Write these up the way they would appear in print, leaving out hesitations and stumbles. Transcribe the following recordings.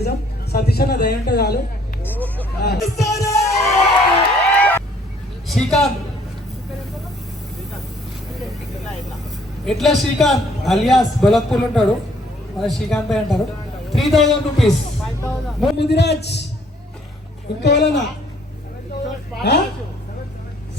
చేద్దాం. సతీష్ అన్న దయ ఉంటే చాలు. శ్రీకాంత్ ఎట్లా శ్రీకాంత్ అలియాస్ బలక్పూర్ ఉంటాడు, శ్రీకాంత్ అంటారు. 3000 రూపీస్. ముదిరాజ్ ఇంకోనా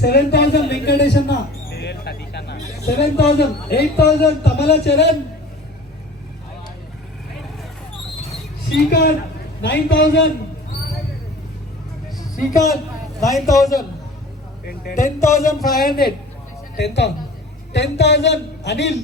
7000 వెంకటేష్ అన్న 7000. 8000 తమల చరణ్. శ్రీకాంత్ 9000. శ్రీకాంత్ 9000. 10,500. 10,000 అనిల్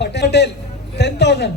పటేల్. 10,000.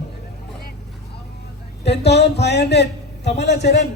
10,500 తమల చరణ్.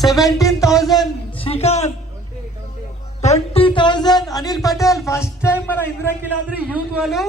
17,000 శ్రీకాంత్. 20,000 అనిల్ పటేల్. ఫస్ట్ టైం మన ఇంద్రకీలాద్రి యూత్ వాళ్ళు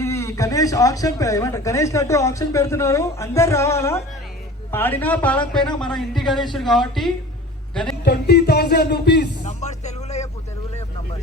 ఇది గణేష్ ఆప్షన్ ఏమంటారు, గణేష్ లడ్డు ఆప్షన్ పెడుతున్నారు. అందరు రావాలా, పాడినా పాడకపోయినా మన ఇంటి గణేశుడు కాబట్టి. 20,000 రూపీస్.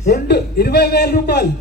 20,000 రూపాయలు.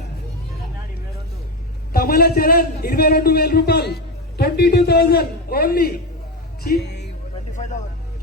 తమల చరణ్ 22,000 రూపాయలు. 22,000 ఓన్లీ.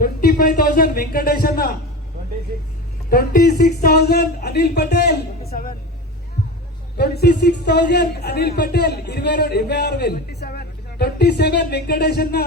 25,000 వెంకటేష్ అన్న. 26,000 అనిల్ పటేల్. 26,000 అనిల్ పటేల్. 26,000 27 వెంకటేష్ అన్న.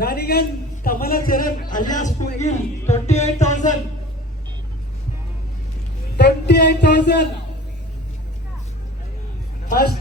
రాణిగంజ్ తమల చరణ్ అలియాస్ పుంగిల్. 28,000. 28,000. ఫస్ట్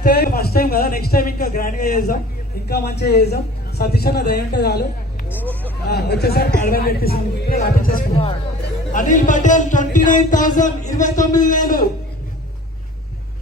టైం కదా, నెక్స్ట్ టైం ఇంకా గ్రాండ్ గా చేద్దాం, ఇంకా మంచిగా చేద్దాం. సతీష్ అన్న దయ ఉంటే చాలు. వచ్చేసరి అడ్వాన్స్ పెట్టేసాం. అనిల్ పటేల్ 29,000. 29,000.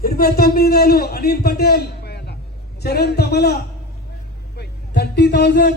29,000 అనిల్ పటేల్. చరణ్ తమల 30,000.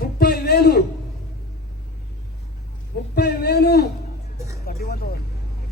30,000. 30,000.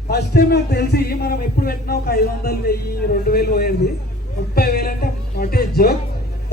ఫస్ట్ టైం నాకు తెలిసి మనం ఎప్పుడు పెట్టినా ఒక 500, 1000, 2000 పోయేది. 30,000 అంటే నాట్ ఏ జోక్.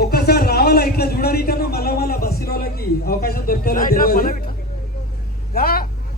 ఒక్కసారి రావాలా ఇట్లా చూడడానికన్నా మళ్ళా బస్సులకి అవకాశం దొరికేలా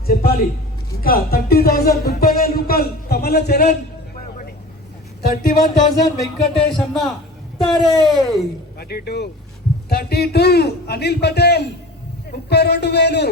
చెప్పాలి. ఇంకా 30,000. 30,000 రూపాయలు తమల చరణ్. 31,000 వెంకటేష్ అన్న. 32 అనిల్ పటేల్. 32,000.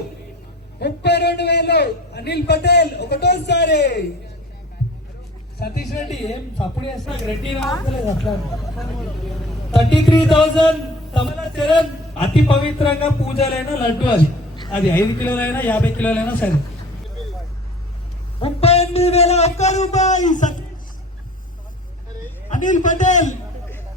32,000 అనిల్ పటేల్. ఒకటోసారి సతీష్ రెడ్డి ఏం సప్పుడు చేస్తా రెడ్డి రావట్లేదు అట్లా. 33,000 తమల చరణ్. అతి పవిత్రంగా పూజలైన లడ్డు అది 5 కిలోలైనా 50 కిలోలైనా సరే. 38,001 రూపాయి అనిల్ పటేల్.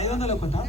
500 ఒకటా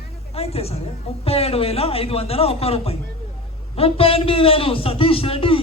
అయితే సరే. 37,501 రూపాయి. 38,000 సతీష్ రెడ్డి.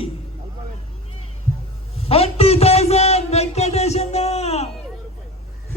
40,000 వెంకటేష్ అన్న.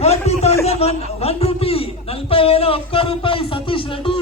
40,000 1 రూపీ. 40,001 రూపాయి సతీష్ రెడ్డి.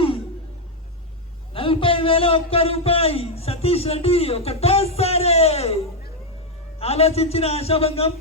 40,001 రూపాయి సతీష్ రెడ్డి. ఒకటోసారి ఆలోచించిన ఆశాభంగం.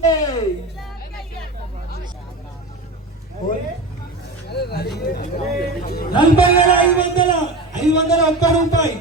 40,501 రూపాయి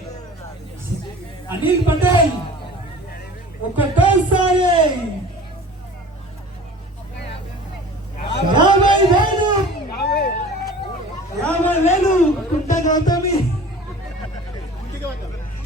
అనిల్ పటేల్. ఒకటోసారి 50,000. 50,000 కుంట గౌతమి.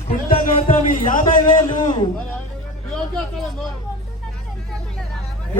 50,000.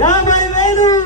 50,000.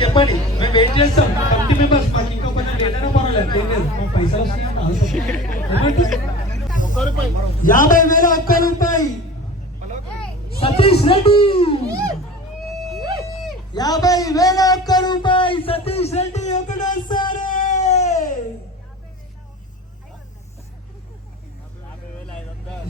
చెప్పండి మేము వెయిట్ చేస్తాం. కమిటీ మెంబర్స్ మాకు ఇంకా కొంచెం లేట్ అయినా పర్వాలేదు, ఏం లేదు. మాకు పైసలు వస్తున్నాయి. 50,001 రూపాయి సతీష్ రెడ్డి. 50,001 రూపాయి సతీష్ రెడ్డి. ఒకటోసారి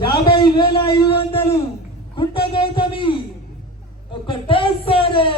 50,500 కుంట గౌతమి. ఒకటోసారి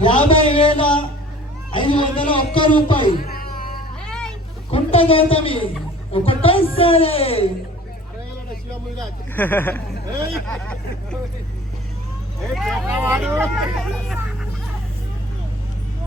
50,501 రూపాయి కుంట గౌతమి. ఒకటోసారి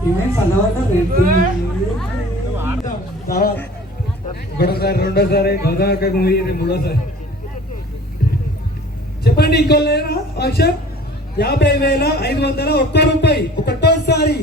ఇవేం సన్నవాళ్ళ రేటు. ఒకటోసారి, రెండోసారి, మూడోసారి చెప్పండి ఇంకో లేరా ఆప్షన్ 50,500 ఒక్క రూపాయి ఒకటోసారి.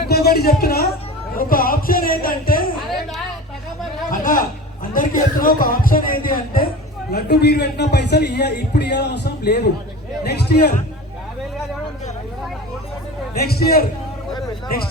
ఇంకొకటి చెప్తున్నా, ఒక ఆప్షన్ ఏంటంటే అన్నా అందరికి చెప్తున్నా, ఒక ఆప్షన్ ఏంటి అంటే లడ్డు మీరు పెట్టిన పైసలు ఇప్పుడు ఇవ్వాల్సిన అవసరం లేదు. నెక్స్ట్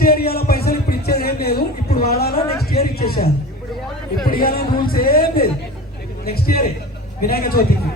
ఇయర్ ఇవాళ పైసలు ఇప్పుడు ఇచ్చేది ఏం లేదు. ఇప్పుడు వాడాలా, నెక్స్ట్ ఇయర్ ఇచ్చేసారు. ఇప్పుడు ఇవాళ రూల్స్ ఏం లేదు. నెక్స్ట్ ఇయర్ వినాయక చవితికి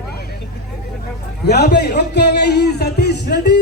51,000 సతీష్ రెడ్డి.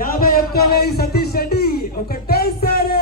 51,000 సతీష్ రెడ్డి ఒకటేసారి.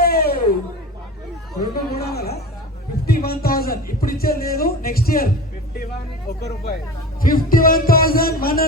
51,000 ఇప్పుడు ఇచ్చేది లేదు. నెక్స్ట్ ఇయర్ 51,000 మన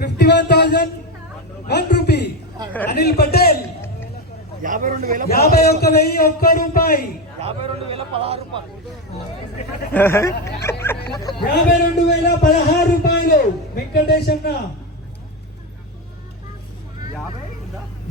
51,000 1 రూపీ. అనిల్ పటేల్ 51,000 ఒక్క రూపాయి. 52,016 రూపాయలు. వెంకటేష్ అన్న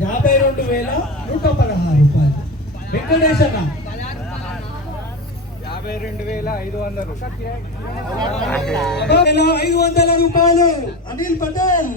52,116 రూపాయలు. వెంకటేష్ అన్న 52,500 రూపాయలు. అనిల్ పటేల్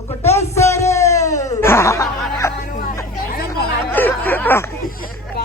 ఒకటోసారి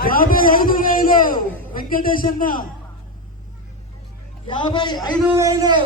55,000. వెంకటేష్ అన్న 55,000.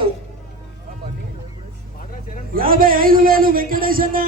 55,000 వెంకటేష్ అన్న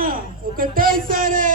ఒకటేసారి.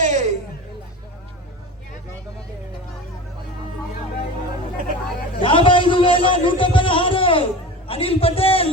55,116 అనిల్ పటేల్.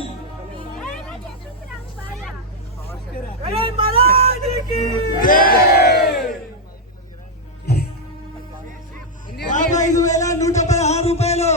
55,116 రూపాయలు.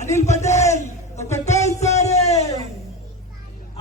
అనిల్ పటేల్ ఒకటేసారి.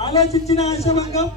ఆలోచించిన ఆశాభంగం.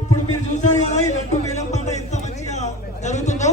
ఇప్పుడు మీరు చూసారు కదా ఈ లడ్డు వేలం పంట ఎంత మంచిగా జరుగుతుందో.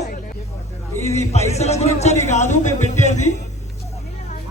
ఇది పైసల గురించి అని కాదు మేము పెట్టేది,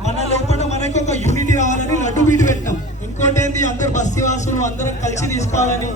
మన లోపల మనకు ఒక యూనిటీ రావాలని లడ్డు బీటు పెట్టినాం. ఇంకోటి ఏంటి, అందరు బస్తీ వాసులు అందరం కలిసి తీసుకోవాలని.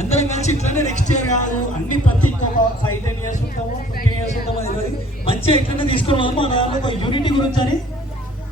అందరం కలిసి ఇట్లనే నెక్స్ట్ ఇయర్ కాదు అన్ని ప్రతి ఇంకొక 5-10 years ఉంటాము, 15 years ఉంటాము అనేది మంచిగా ఇట్లనే తీసుకోవడం మన దాంట్లో ఒక యూనిటీ గురించి అని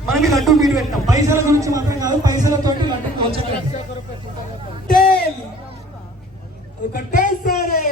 మనకి లడ్డు బీటు పెట్టినాం. పైసల గురించి మాత్రం కాదు, పైసలతోటి లడ్డు కోల్చలేదు. ఒకటేసారి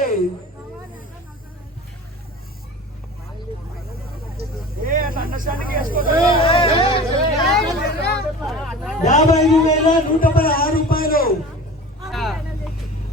55,116 రూపాయలు.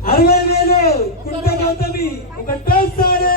60,000 కుంట గౌతమి ఒకటేసారి.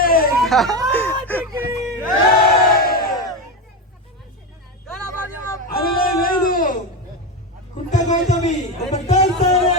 60,000 కుంట గౌతమి ఒకటేసారి.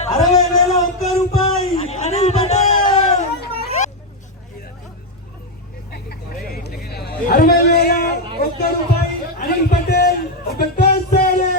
60,000 ఒక్క రూపాయి. అనిల్ పటేల్ 60,000 ఒక్క రూపాయి. అనిల్ పటేల్ ఒకటోసారి.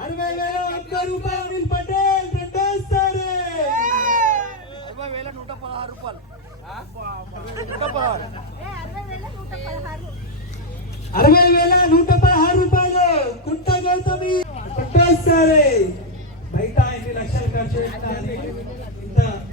60,000 ఒక్క రూపాయి. అనిల్ పటేల్ రెండోసారి. 60,116 రూపాయలు. 60,116 రూపాయలు. కుంట గౌతమి ఒకటోసారి. బయట ఎన్ని లక్షలు ఖర్చు పెట్టినా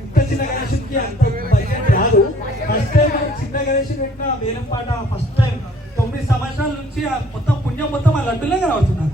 ఇంత చిన్న గణేశుడికి అంత బడ్జెట్ రాదు. ఫస్ట్ టైం చిన్న గణేశుడు పెట్టిన వేలం పాట ఫస్ట్ టైం 9 సంవత్సరాల నుంచి ఆ మొత్తం పుణ్యం మొత్తం ఆ లడ్డులే కనబడుతున్నారు.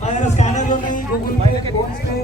మా దగ్గర స్కానర్లు ఉన్నాయి, గూగుల్ పే, ఫోన్ పే.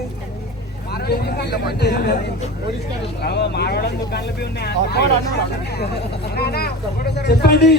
చెప్పండి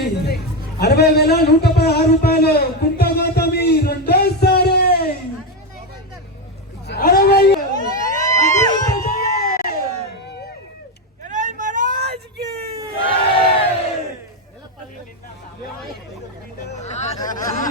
60,116 రూపాయలు. కుంట గౌతమి రెండోసారి. 60,000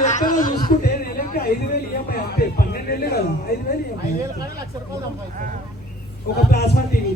ఎక్కడ చూసుకుంటే నెలకి 5,000 EMI అంతే. 12 నెలలు కాదు, 5,000 EMI. ఒక ప్లాస్మా టీవీ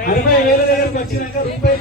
60,000 దగ్గరకు వచ్చినాక రూపాయి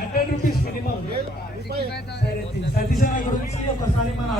100 రూపీస్ మినిమం. సతీష్ అన్న గురించి ఒకసారి మన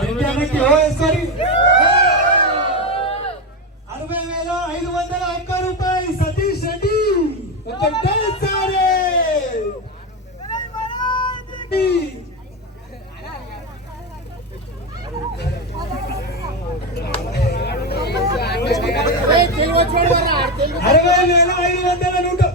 60,500 నోటు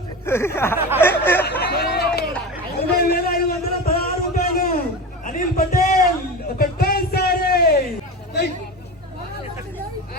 60,516 రూపాయలు అనిల్ పటేల్ ఒకటోసారి.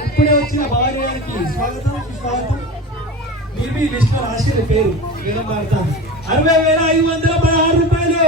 ఇప్పుడే వచ్చిన భార్య గారికి స్వాగతం స్వాగతం. మీరు మీ లిస్ట్ లో రాసిన పేరు వేరే మారుతాను. 60,516 రూపాయలు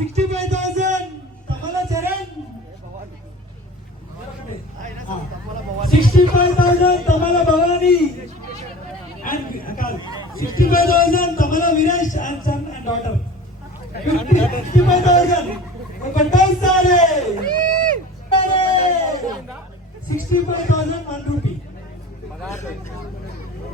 65,000 తమలా చరణ్ 65,000 తమలా భవానీ అండ్ కాదు 65,000 Tamala Veeresh and son and daughter 65,000 ఒకటోసారి 65,000 1 రూపీ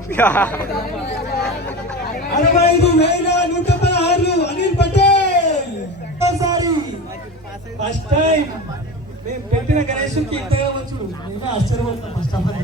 65,116 అనిల్ పటేల్ ఒకసారి. ఫస్ట్ టైం మేము పెట్టిన గణేశుకి ఇంతగా వచ్చు ఇంకా ఆశ్చర్యపోతున్నాం. ఫస్ట్ ఆఫ్ ఆల్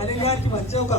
అనిల్ గారికి వచ్చి ఒక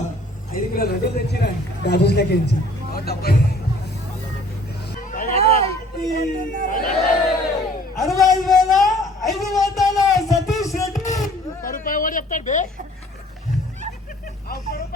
5 కిలోల లడ్డు తెచ్చిన గాజుస్ లెక్కించి 60,500 సతీష్ రెడ్డి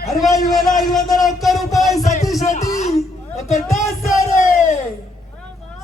60,501 రూపాయి సతీష్ రెడ్డి ఒకటోసారి.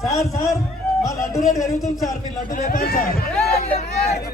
సార్ సార్ మా లడ్డు రేటు పెరుగుతుంది సార్, మీ లడ్డు లేపాలి సార్.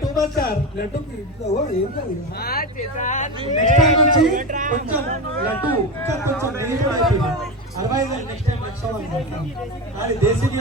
టూ మచ్ సార్ లడ్డుకి ఏం కాదు. నెక్స్ట్ టైం నుంచి కొంచెం లడ్డు ఇంకా కొంచెం నీరు అయిపోయింది. 65 నెక్స్ట్ టైం అది దేశీయ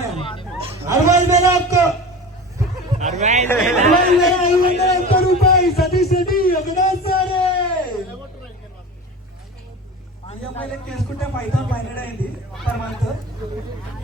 65,501 రూపాయి సతీష్ రెడ్డి ఒకటోసారి. ఈఎంఐ లెక్క చేసుకుంటే 5,500 అయింది పర్ మంత్.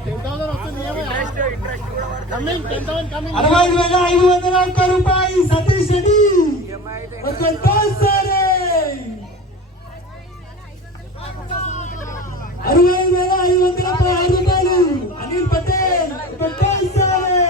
65,501 రూపాయి సతీష్ రెడ్డి ఒకటోసారి. 65,516 రూపాయలు అనిల్ పటేల్ ఒకటోసారి.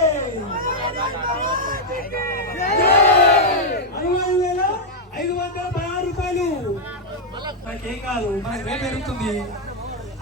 65,516 రూపాయలు నాకేం కాదు, మనకి రేట్ పెరుగుతుంది.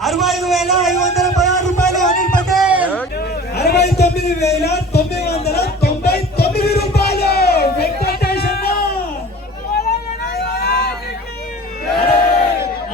65,516 రూపాయలు అనిల్ పటేల్. 69,999 రూపాయలు వెంకటేష్ అన్న.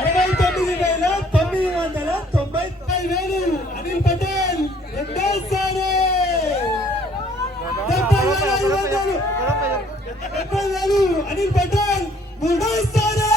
69,995 అనిల్ పటేల్ రెండోసారి. 70,500 అనిల్ పటేల్ మూడోసారి.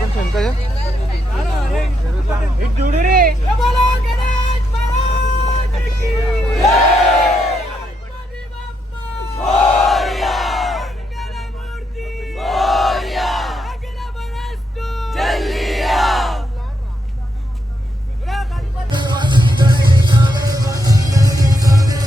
కొంచెం ఎంత చూడు రే